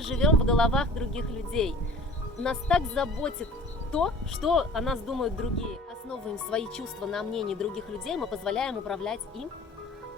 мы живем в головах других людей. Нас так заботит то, что о нас думают другие. Основываем свои чувства на мнении других людей, мы позволяем управлять им,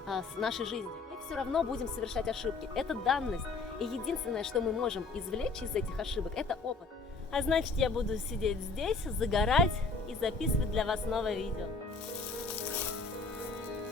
с нашей жизнью. Мы все равно будем совершать ошибки. Это данность. И единственное, что мы можем извлечь из этих ошибок, это опыт. А значит, я буду сидеть здесь, загорать и записывать для вас новое видео.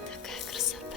Такая красота.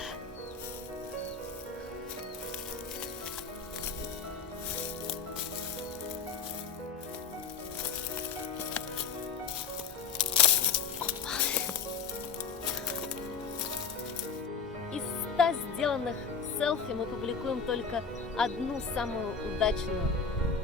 Из 100 сделанных селфи мы публикуем только одну самую удачную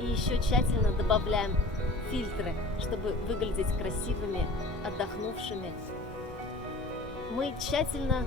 и еще тщательно добавляем фильтры, чтобы выглядеть красивыми, отдохнувшими. Мы тщательно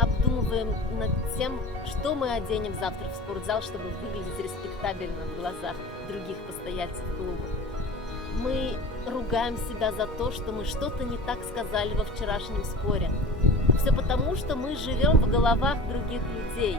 обдумываем над тем, что мы оденем завтра в спортзал, чтобы выглядеть респектабельно в глазах других постояльцев клуба. Мы ругаем себя за то, что мы что-то не так сказали во вчерашнем споре. Все потому, что мы живем в головах других людей.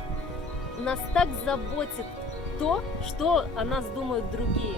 Нас так заботит то, что о нас думают другие.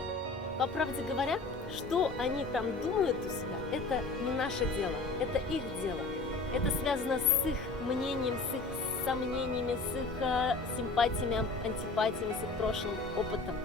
По правде говоря, что они там думают у себя, это не наше дело, это их дело. Это связано с их мнением, с их сомнениями, с их симпатиями, антипатиями, с их прошлым опытом.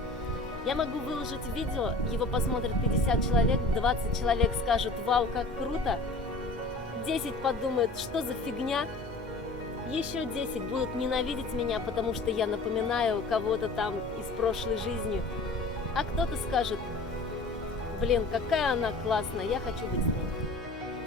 Я могу выложить видео, его посмотрят 50 человек, 20 человек скажут: вау, как круто, 10 подумают, что за фигня, еще 10 будут ненавидеть меня, потому что я напоминаю кого-то там из прошлой жизни, а кто-то скажет: блин, какая она классная, я хочу быть с ней.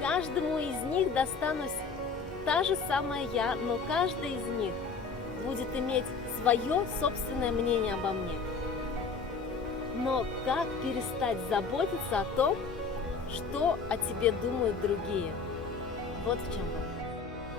Каждому из них достанусь та же самая я, но каждый из них будет иметь свое собственное мнение обо мне. Но как перестать заботиться о том, что о тебе думают другие? Вот в чем вопрос.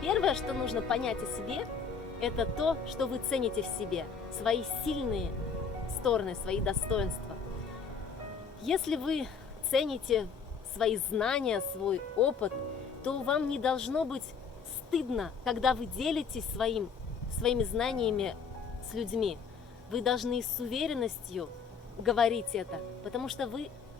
Первое, что нужно понять о себе, это то, что вы цените в себе, свои сильные стороны, свои достоинства. Если вы цените свои знания, свой опыт, то вам не должно быть стыдно, когда вы делитесь своими знаниями с людьми. Вы должны с уверенностью говорить это, потому что вы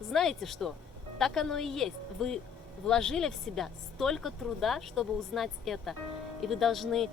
знаете, что так оно и есть. Вы вложили в себя столько труда, чтобы узнать это, и вы должны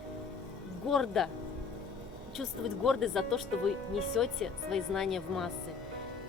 чувствовать гордость за то, что вы несете свои знания в массы.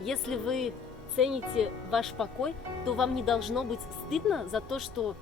Если вы цените ваш покой, то вам не должно быть стыдно за то, что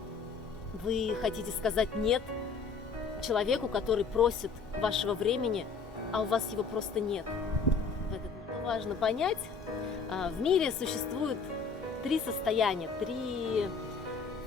вы хотите сказать «нет» человеку, который просит вашего времени, а у вас его просто нет. Важно понять, в мире существует 3 состояния, 3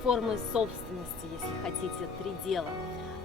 формы собственности, если хотите, 3 дела.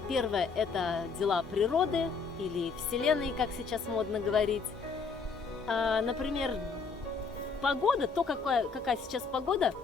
Первое – это дела природы или Вселенной, как сейчас модно говорить. Например, погода, какая сейчас погода,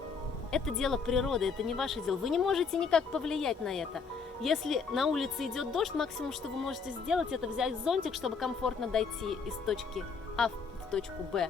это дело природы, это не ваше дело. Вы не можете никак повлиять на это. Если на улице идет дождь, максимум, что вы можете сделать, это взять зонтик, чтобы комфортно дойти из точки А в точку Б.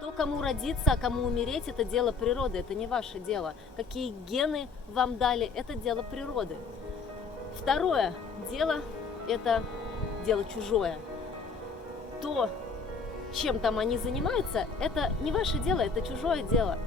То, кому родиться, а кому умереть, это дело природы, это не ваше дело. Какие гены вам дали, это дело природы. Второе дело – это дело чужое. То, чем там они занимаются, это не ваше дело, это чужое дело.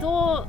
То,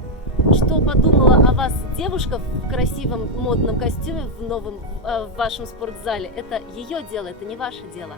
что подумала о вас девушка в красивом модном костюме в вашем спортзале, это ее дело, это не ваше дело.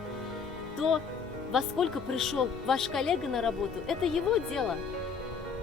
То, во сколько пришел ваш коллега на работу, это его дело.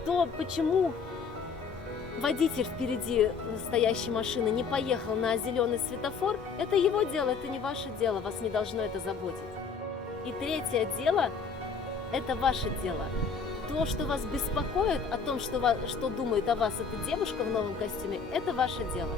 То, почему водитель впереди стоящей машины не поехал на зеленый светофор, это его дело, это не ваше дело, вас не должно это заботить. И третье дело – это ваше дело. То, что вас беспокоит о том, что думает о вас эта девушка в новом костюме, это ваше дело.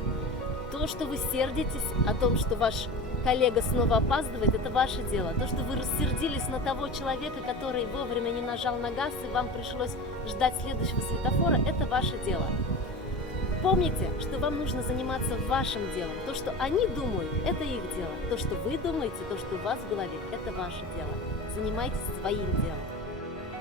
То, что вы сердитесь о том, что ваш коллега снова опаздывает, это ваше дело. То, что вы рассердились на того человека, который вовремя не нажал на газ, и вам пришлось ждать следующего светофора, это ваше дело. Помните, что вам нужно заниматься вашим делом. То, что они думают, это их дело. То, что вы думаете, то, что у вас в голове, это ваше дело. Занимайтесь своим делом.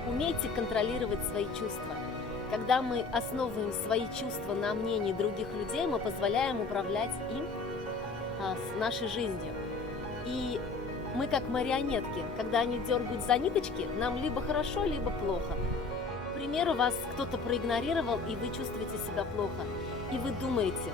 Умейте контролировать свои чувства. Когда мы основываем свои чувства на мнении других людей, мы позволяем управлять им, с нашей жизнью. И Мы как марионетки, когда они дергают за ниточки, нам либо хорошо, либо плохо. К примеру, вас кто-то проигнорировал, и вы чувствуете себя плохо. И вы думаете,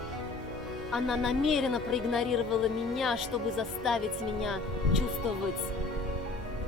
она намеренно проигнорировала меня, чтобы заставить меня чувствовать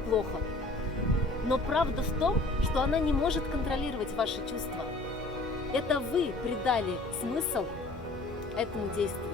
плохо. Но правда в том, что она не может контролировать ваши чувства. Это вы придали смысл этому действию.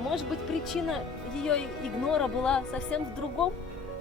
Может быть, причина ее игнора была совсем в другом,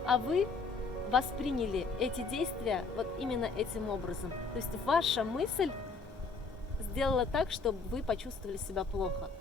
а вы восприняли эти действия вот именно этим образом. То есть ваша мысль сделала так, чтобы вы почувствовали себя плохо.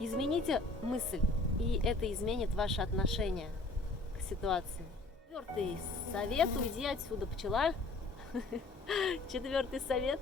Измените мысль, и это изменит ваше отношение к ситуации. Четвертый совет: уйди отсюда, пчела. Четвертый совет: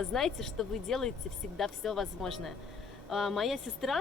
знайте, что вы делаете всегда все возможное. Моя сестра,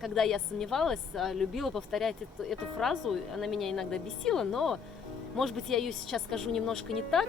когда я сомневалась, любила повторять эту фразу. Она меня иногда бесила, но, может быть, я ее сейчас скажу немножко не так.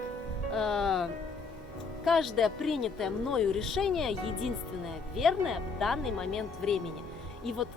Каждое принятое мною решение единственное верное в данный момент времени. И вот,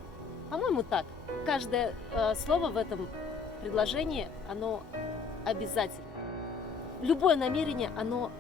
по-моему, так. Каждое слово в этом предложении, оно обязательно. Любое намерение, оно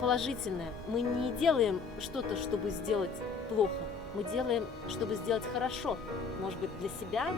положительное. Мы не делаем что-то, чтобы сделать плохо. Мы делаем, чтобы сделать хорошо. Может быть, для себя,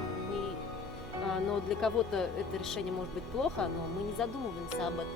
но для кого-то это решение может быть плохо, но мы не задумываемся об этом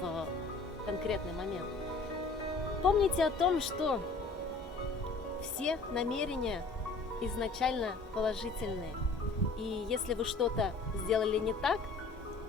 в конкретный момент. Помните о том, что все намерения изначально положительные. И если вы что-то сделали не так,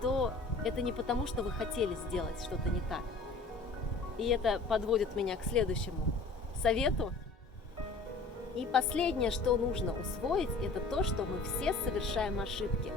то это не потому, что вы хотели сделать что-то не так. И это подводит меня к следующему совету. И последнее, что нужно усвоить, это то, что мы все совершаем ошибки.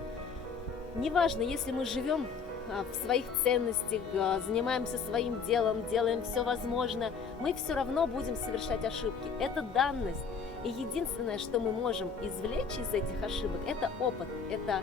Неважно, если мы живем в своих ценностях, занимаемся своим делом, делаем все возможное, мы все равно будем совершать ошибки. Это данность. И единственное, что мы можем извлечь из этих ошибок, это опыт. Это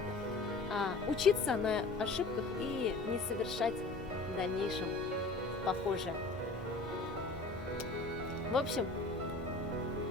учиться на ошибках и не совершать в дальнейшем похожее. В общем,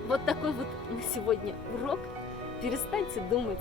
вот такой вот на сегодня урок. Перестаньте думать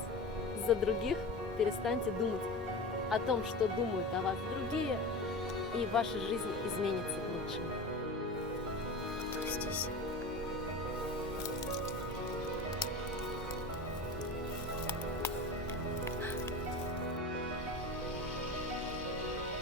за других, перестаньте думать о том, что думают о вас другие, и ваша жизнь изменится к лучшему. Кто здесь?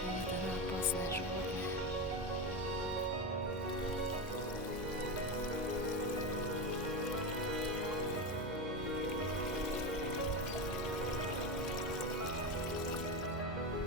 Вот она, опасное животное.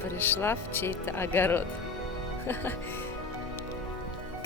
Пришла в чей-то огород.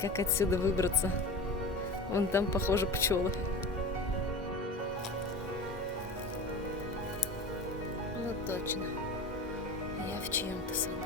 Как отсюда выбраться? Вон там, похоже, пчелы. Ну точно. Я в чьем-то саду.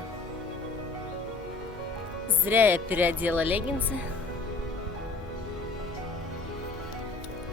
Зря я переодела леггинсы.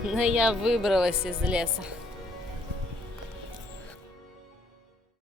Но я выбралась из леса.